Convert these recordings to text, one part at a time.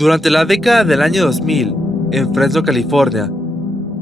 Durante la década del año 2000, en Fresno, California,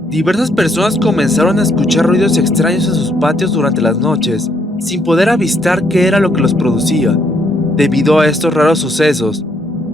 diversas personas comenzaron a escuchar ruidos extraños en sus patios durante las noches, sin poder avistar qué era lo que los producía. Debido a estos raros sucesos,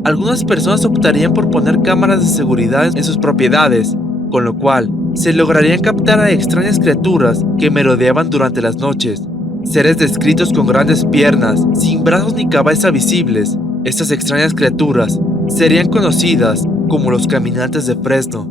algunas personas optarían por poner cámaras de seguridad en sus propiedades, con lo cual se lograrían captar a extrañas criaturas que merodeaban durante las noches. Seres descritos con grandes piernas, sin brazos ni cabeza visibles, estas extrañas criaturas serían conocidas como los caminantes de Fresno.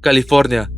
California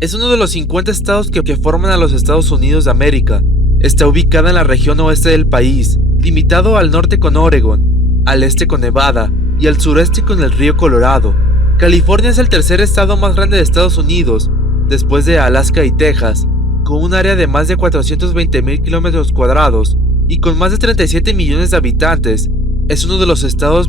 es uno de los 50 estados que forman a los Estados Unidos de América. Está ubicada en la región oeste del país, limitado al norte con Oregon, al este con Nevada y al sureste con el río Colorado. California es el tercer estado más grande de Estados Unidos, después de Alaska y Texas, con un área de más de 420,000 kilómetros cuadrados y con más de 37 millones de habitantes. Es uno de los estados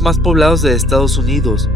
más poblados de Estados Unidos.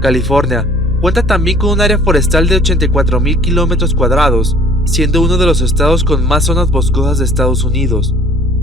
California cuenta también con un área forestal de 84,000 kilómetros cuadrados, siendo uno de los estados con más zonas boscosas de Estados Unidos.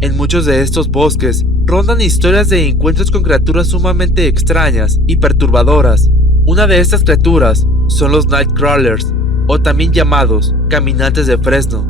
En muchos de estos bosques rondan historias de encuentros con criaturas sumamente extrañas y perturbadoras. Una de estas criaturas son los Nightcrawlers, o también llamados caminantes de Fresno.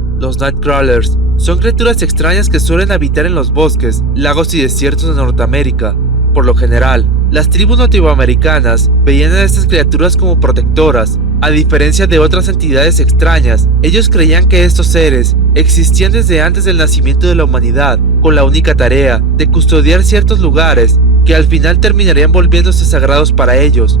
Los Nightcrawlers son criaturas extrañas que suelen habitar en los bosques, lagos y desiertos de Norteamérica. Por lo general, las tribus nativoamericanas veían a estas criaturas como protectoras. A diferencia de otras entidades extrañas, ellos creían que estos seres existían desde antes del nacimiento de la humanidad, con la única tarea de custodiar ciertos lugares que al final terminarían volviéndose sagrados para ellos.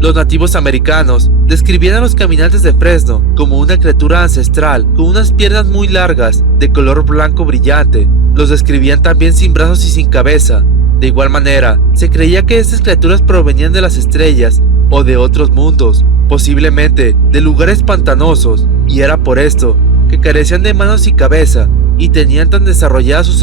Los nativos americanos describían a los caminantes de Fresno como una criatura ancestral con unas piernas muy largas de color blanco brillante. Los describían también sin brazos y sin cabeza. De igual manera, se creía que estas criaturas provenían de las estrellas o de otros mundos, posiblemente de lugares pantanosos, y era por esto que carecían de manos y cabeza y tenían tan desarrolladas sus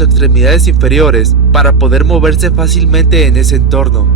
extremidades inferiores para poder moverse fácilmente en ese entorno.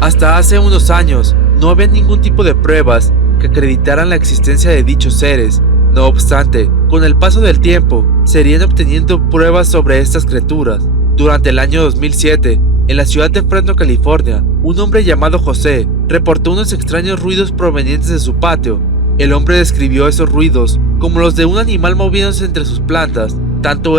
Hasta hace unos años no había ningún tipo de pruebas que acreditaran la existencia de dichos seres. No obstante, con el paso del tiempo se irían obteniendo pruebas sobre estas criaturas. Durante el año 2007, en la ciudad de Fresno, California, un hombre llamado José reportó unos extraños ruidos provenientes de su patio. El hombre describió esos ruidos como los de un animal moviéndose entre sus plantas. Tanto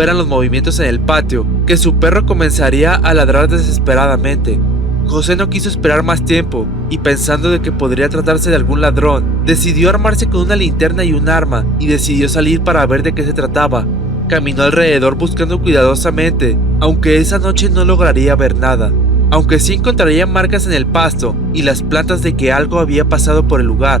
eran los movimientos en el patio que su perro comenzaría a ladrar desesperadamente. José no quiso esperar más tiempo y, pensando de que podría tratarse de algún ladrón, decidió armarse con una linterna y un arma y decidió salir para ver de qué se trataba. Caminó alrededor buscando cuidadosamente, aunque esa noche no lograría ver nada, aunque sí encontraría marcas en el pasto y las plantas de que algo había pasado por el lugar.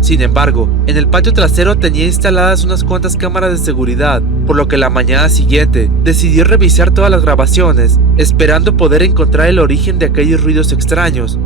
Sin embargo, en el patio trasero tenía instaladas unas cuantas cámaras de seguridad, por lo que la mañana siguiente decidió revisar todas las grabaciones, esperando poder encontrar el origen de aquellos ruidos extraños.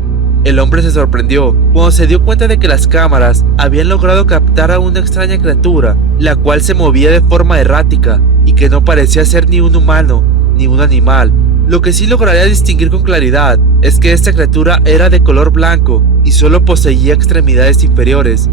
El hombre se sorprendió cuando se dio cuenta de que las cámaras habían logrado captar a una extraña criatura, la cual se movía de forma errática y que no parecía ser ni un humano ni un animal. Lo que sí lograría distinguir con claridad es que esta criatura era de color blanco y solo poseía extremidades inferiores.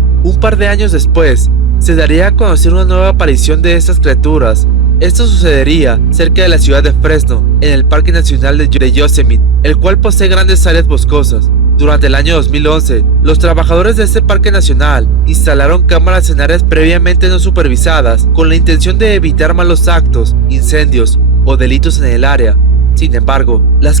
Un par de años después, se daría a conocer una nueva aparición de estas criaturas. Esto sucedería cerca de la ciudad de Fresno, en el Parque Nacional de Yosemite, el cual posee grandes áreas boscosas. Durante el año 2011, los trabajadores de este parque nacional instalaron cámaras en áreas previamente no supervisadas con la intención de evitar malos actos, incendios o delitos en el área. Sin embargo, las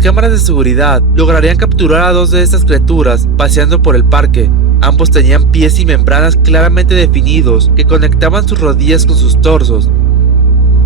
cámaras de seguridad lograrían capturar a dos de estas criaturas paseando por el parque. Ambos tenían pies y membranas claramente definidos que conectaban sus rodillas con sus torsos.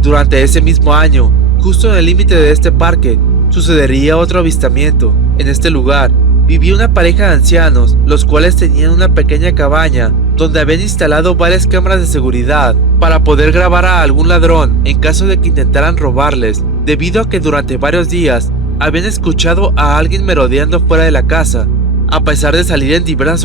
Durante ese mismo año, justo en el límite de este parque, sucedería otro avistamiento. En este lugar, vivía una pareja de ancianos, los cuales tenían una pequeña cabaña donde habían instalado varias cámaras de seguridad para poder grabar a algún ladrón en caso de que intentaran robarles, debido a que durante varios días habían escuchado a alguien merodeando fuera de la casa. A pesar de salir en diversas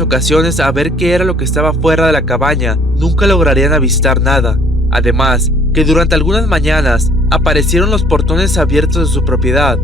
ocasiones a ver qué era lo que estaba fuera de la cabaña, nunca lograrían avistar nada. Además, que durante algunas mañanas aparecieron los portones abiertos de su propiedad.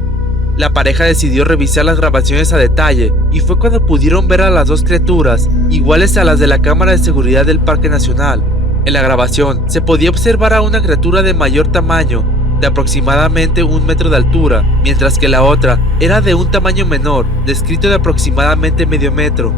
La pareja decidió revisar las grabaciones a detalle y fue cuando pudieron ver a las dos criaturas, iguales a las de la cámara de seguridad del Parque Nacional. En la grabación se podía observar a una criatura de mayor tamaño, de aproximadamente 1 metro de altura, mientras que la otra era de un tamaño menor, descrito de aproximadamente medio metro.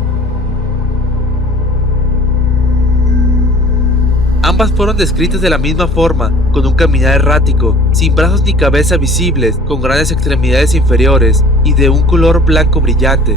Ambas fueron descritas de la misma forma, con un caminar errático, sin brazos ni cabeza visibles, con grandes extremidades inferiores y de un color blanco brillante.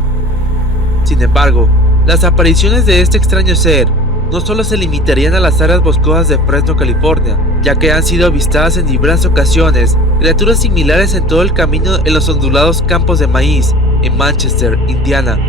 Sin embargo, las apariciones de este extraño ser no solo se limitarían a las áreas boscosas de Fresno, California, ya que han sido avistadas en diversas ocasiones criaturas similares en todo el camino en los ondulados campos de maíz en Manchester, Indiana.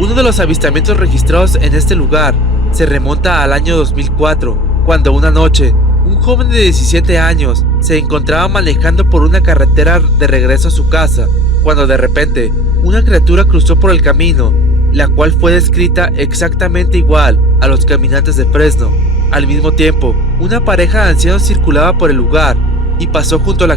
Uno de los avistamientos registrados en este lugar se remonta al año 2004, cuando una noche, un joven de 17 años se encontraba manejando por una carretera de regreso a su casa, cuando de repente una criatura cruzó por el camino, la cual fue descrita exactamente igual a los caminantes de Fresno. Al mismo tiempo, una pareja de ancianos circulaba por el lugar y pasó junto a la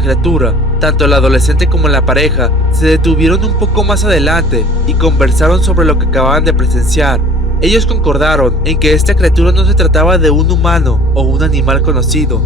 criatura. Tanto el adolescente como la pareja se detuvieron un poco más adelante y conversaron sobre lo que acababan de presenciar. Ellos concordaron en que esta criatura no se trataba de un humano o un animal conocido.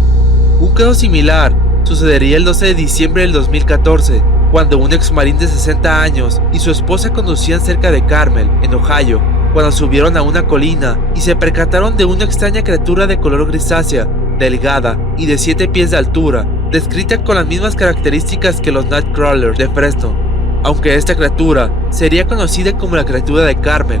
Un caso similar sucedería el 12 de diciembre del 2014, cuando un exmarín de 60 años y su esposa conducían cerca de Carmel, en Ohio, cuando subieron a una colina y se percataron de una extraña criatura de color grisácea, delgada y de 7 pies de altura, descrita con las mismas características que los Nightcrawlers de Fresno, aunque esta criatura sería conocida como la criatura de Carmel.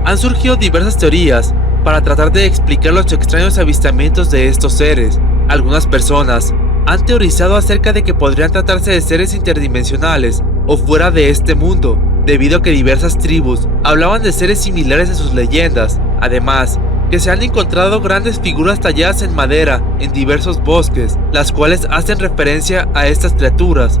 Han surgido diversas teorías para tratar de explicar los extraños avistamientos de estos seres. Algunas personas han teorizado acerca de que podrían tratarse de seres interdimensionales o fuera de este mundo, debido a que diversas tribus hablaban de seres similares en sus leyendas. Además, que se han encontrado grandes figuras talladas en madera en diversos bosques, las cuales hacen referencia a estas criaturas.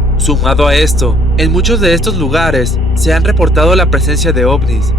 Sumado a esto, en muchos de estos lugares se han reportado la presencia de ovnis.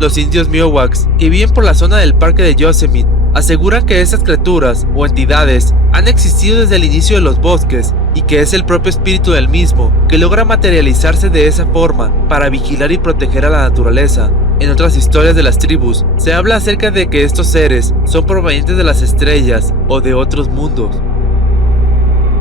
Los indios Miwaks, que viven por la zona del parque de Yosemite, aseguran que estas criaturas o entidades han existido desde el inicio de los bosques y que es el propio espíritu del mismo que logra materializarse de esa forma para vigilar y proteger a la naturaleza. En otras historias de las tribus, se habla acerca de que estos seres son provenientes de las estrellas o de otros mundos.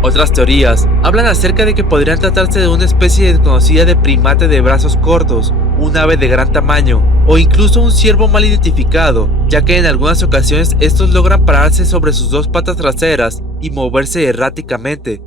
Otras teorías hablan acerca de que podrían tratarse de una especie desconocida de primate de brazos cortos, un ave de gran tamaño o incluso un ciervo mal identificado, ya que en algunas ocasiones estos logran pararse sobre sus 2 patas traseras y moverse erráticamente.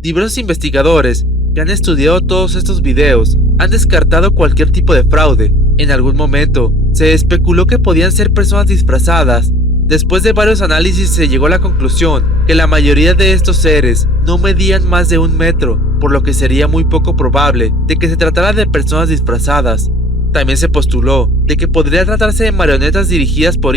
Diversos investigadores que han estudiado todos estos videos han descartado cualquier tipo de fraude. En algún momento se especuló que podían ser personas disfrazadas. Después de varios análisis se llegó a la conclusión que la mayoría de estos seres no medían más de 1 metro, por lo que sería muy poco probable de que se tratara de personas disfrazadas. También se postuló de que podría tratarse de marionetas dirigidas por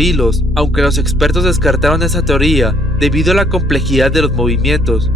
hilos, aunque los expertos descartaron esa teoría debido a la complejidad de los movimientos,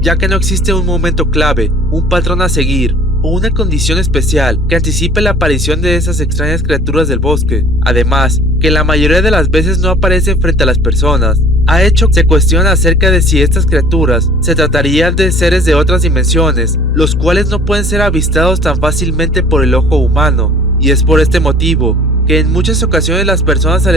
ya que no existe un momento clave, un patrón a seguir o una condición especial que anticipe la aparición de esas extrañas criaturas del bosque. Además, que la mayoría de las veces no aparecen frente a las personas, ha hecho que se cuestione acerca de si estas criaturas se tratarían de seres de otras dimensiones, los cuales no pueden ser avistados tan fácilmente por el ojo humano, y es por este motivo que en muchas ocasiones las personas al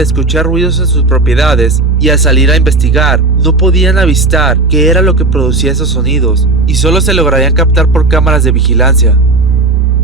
escuchar ruidos en sus propiedades y al salir a investigar no podían avistar qué era lo que producía esos sonidos y solo se lograrían captar por cámaras de vigilancia.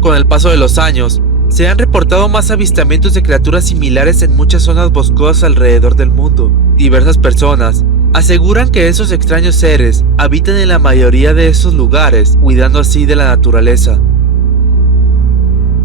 Con el paso de los años, se han reportado más avistamientos de criaturas similares en muchas zonas boscosas alrededor del mundo. Diversas personas aseguran que esos extraños seres habitan en la mayoría de esos lugares, cuidando así de la naturaleza.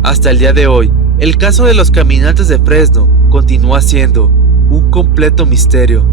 Hasta el día de hoy, el caso de los caminantes de Fresno continúa siendo un completo misterio.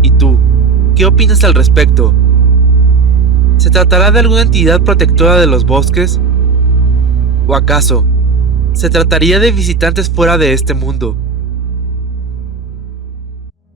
¿Y tú, qué opinas al respecto? ¿Se tratará de alguna entidad protectora de los bosques? ¿O acaso se trataría de visitantes fuera de este mundo?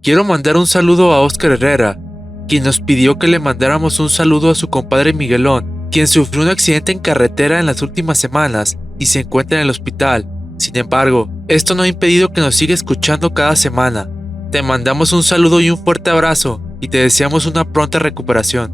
Quiero mandar un saludo a Oscar Herrera, quien nos pidió que le mandáramos un saludo a su compadre Miguelón, quien sufrió un accidente en carretera en las últimas semanas y se encuentra en el hospital. Sin embargo, esto no ha impedido que nos siga escuchando cada semana. Te mandamos un saludo y un fuerte abrazo y te deseamos una pronta recuperación.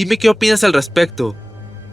Dime qué opinas al respecto.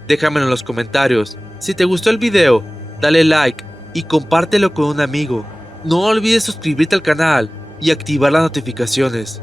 Déjamelo en los comentarios. Si te gustó el video, dale like y compártelo con un amigo. No olvides suscribirte al canal y activar las notificaciones.